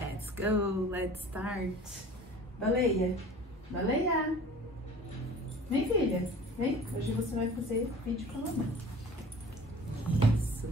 Let's go, let's start. Baleia, baleia. Vem, filha, vem. Hoje você vai fazer vídeo com a mamãe. Isso.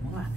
Vamos lá.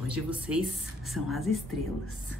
Hoje vocês são as estrelas.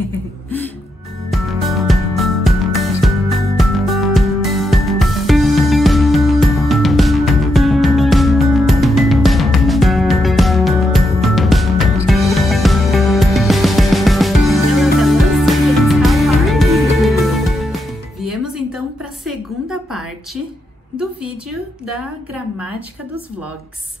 Parte do vídeo da gramática dos vlogs.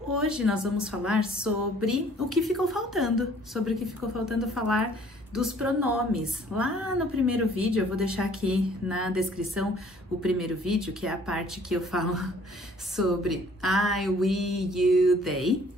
Hoje nós vamos falar sobre o que ficou faltando, falar dos pronomes. Lá no primeiro vídeo, eu vou deixar aqui na descrição o primeiro vídeo, que é a parte que eu falo sobre I, we, you, they.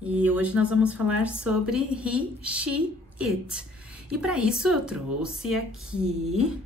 E hoje nós vamos falar sobre he, she, it. E para isso eu trouxe aqui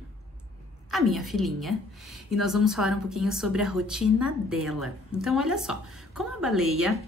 a minha filhinha, e nós vamos falar um pouquinho sobre a rotina dela. Então, olha só, como a baleia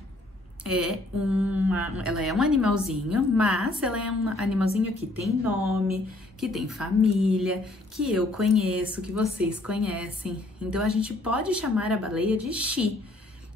ela é um animalzinho, mas ela é um animalzinho que tem nome, que tem família, que eu conheço, que vocês conhecem. Então, a gente pode chamar a baleia de she.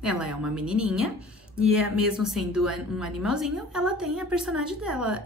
Ela é uma menininha, e mesmo sendo um animalzinho, ela tem a personalidade dela,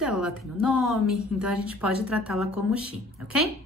ela tem o nome, então a gente pode tratá-la como she, ok?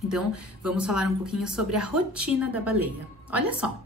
Então, vamos falar um pouquinho sobre a rotina da baleia. Olha só.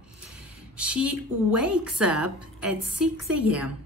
She wakes up at 6 a.m.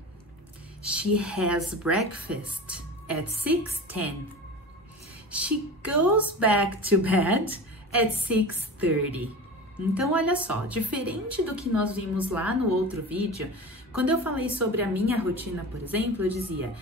She has breakfast at 6:10. She goes back to bed at 6:30. Então, olha só, diferente do que nós vimos lá no outro vídeo, quando eu falei sobre a minha rotina, por exemplo, eu dizia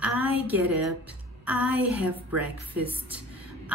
I get up, I have breakfast,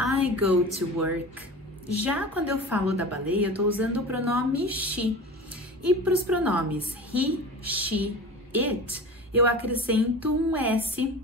I go to work. Já quando eu falo da baleia, eu tô usando o pronome she. E para os pronomes he, she, it, eu acrescento um S,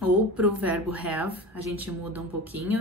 ou pro verbo have, a gente muda um pouquinho,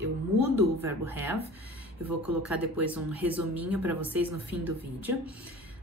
eu mudo o verbo have. Eu vou colocar depois um resuminho para vocês no fim do vídeo.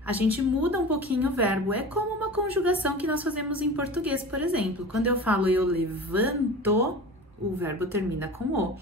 A gente muda um pouquinho o verbo, é como uma conjugação que nós fazemos em português, por exemplo. Quando eu falo eu levanto, o verbo termina com o.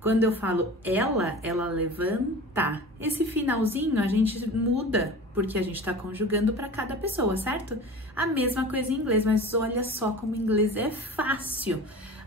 Quando eu falo ela levanta. Esse finalzinho a gente muda, porque a gente tá conjugando para cada pessoa, certo? A mesma coisa em inglês, mas olha só como em inglês é fácil.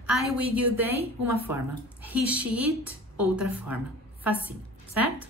I, we, you, they, uma forma. He, she, it, outra forma. Facinho, certo?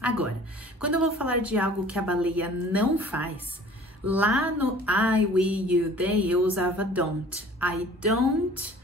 Agora, quando eu vou falar de algo que a baleia não faz, lá no I, we, you, they, eu usava don't. I don't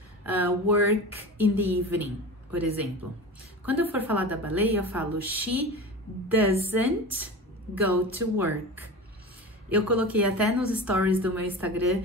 work in the evening, por exemplo. Quando eu for falar da baleia, eu falo she doesn't go to work. Eu coloquei até nos stories do meu Instagram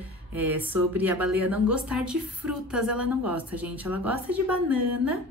sobre a baleia não gostar de frutas. Ela não gosta, gente. Ela gosta de banana,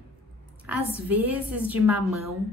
às vezes de mamão,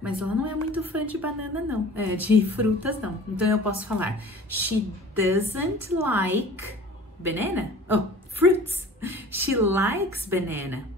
mas ela não é muito fã de banana, não. De frutas, não. Então, eu posso falar she doesn't like banana. Oh, fruits. She likes banana.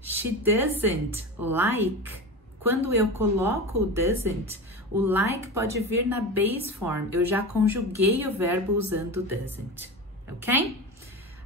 She doesn't like. Quando eu coloco o doesn't, o like pode vir na base form. Eu já conjuguei o verbo usando doesn't, ok?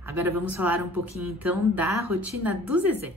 Agora vamos falar um pouquinho então da rotina do Zezé.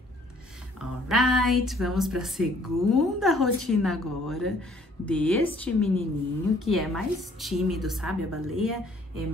Alright, vamos para a segunda rotina agora deste menininho que é mais tímido, sabe? A baleia é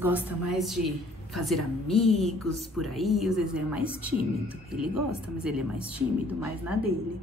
gosta mais de fazer amigos por aí. O Zezé é mais tímido. Ele gosta, mas ele é mais tímido, mais na dele.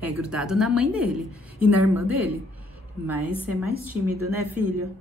É grudado na mãe dele e na irmã dele, mas é mais tímido, né, filho?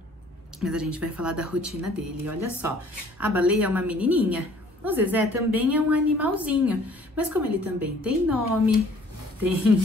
Mas a gente vai falar da rotina dele. Olha só, a baleia é uma menininha. O Zezé também é um animalzinho, mas como ele também tem nome, tem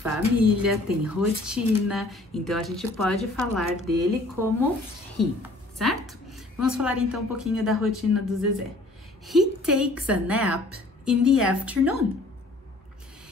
família, tem rotina, então a gente pode falar dele como he, certo? Vamos falar então um pouquinho da rotina do Zezé. He takes a nap in the afternoon.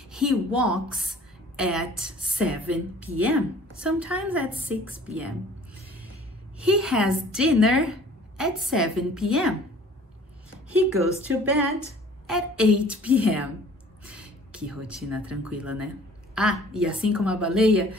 He walks at 7 p.m., sometimes at 6 p.m. He has dinner at 7 p.m. He goes to bed at 8 p.m. Que rotina tranquila, né? Ah, e assim como a baleia,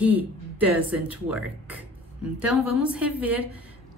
he doesn't work. Então, vamos rever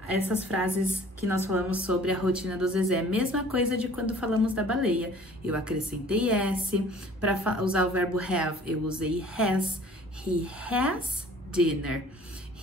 essas frases que nós falamos sobre a rotina do Zezé. Mesma coisa de quando falamos da baleia. Eu acrescentei S. Para usar o verbo have, eu usei has. He has dinner.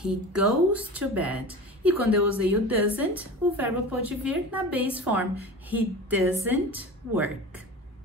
He goes to bed. E quando eu usei o doesn't, o verbo pode vir na base form. He doesn't work.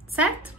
Certo?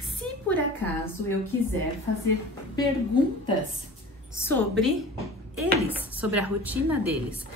Se por acaso eu quiser fazer perguntas sobre eles, sobre a rotina deles,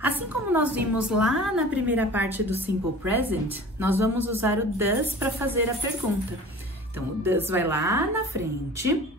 assim como nós vimos lá na primeira parte do Simple Present, nós vamos usar o does para fazer a pergunta. Então, o does vai lá na frente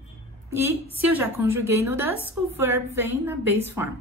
e se eu já conjuguei no does, o verb vem na base form.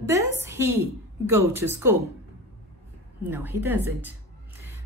Does he go to school? No, he doesn't.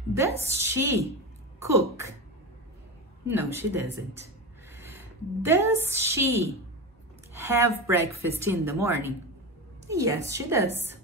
Does she cook? No, she doesn't. Does she have breakfast in the morning? Yes, she does.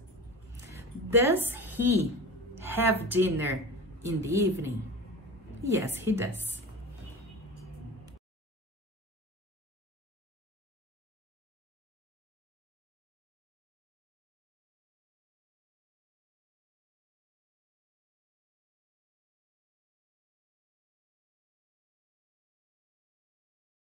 Does he have dinner in the evening? Yes, he does.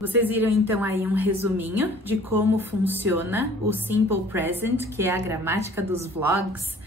Vocês viram então aí um resuminho de como funciona o Simple Present, que é a gramática dos vlogs,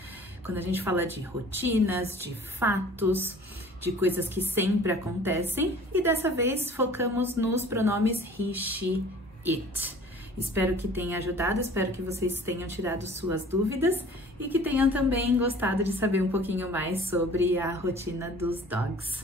quando a gente fala de rotinas, de fatos, de coisas que sempre acontecem, e dessa vez focamos nos pronomes he, she, it. Espero que tenha ajudado, espero que vocês tenham tirado suas dúvidas e que tenham também gostado de saber um pouquinho mais sobre a rotina dos dogs.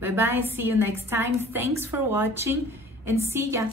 Bye bye, see you next time, thanks for watching and see ya!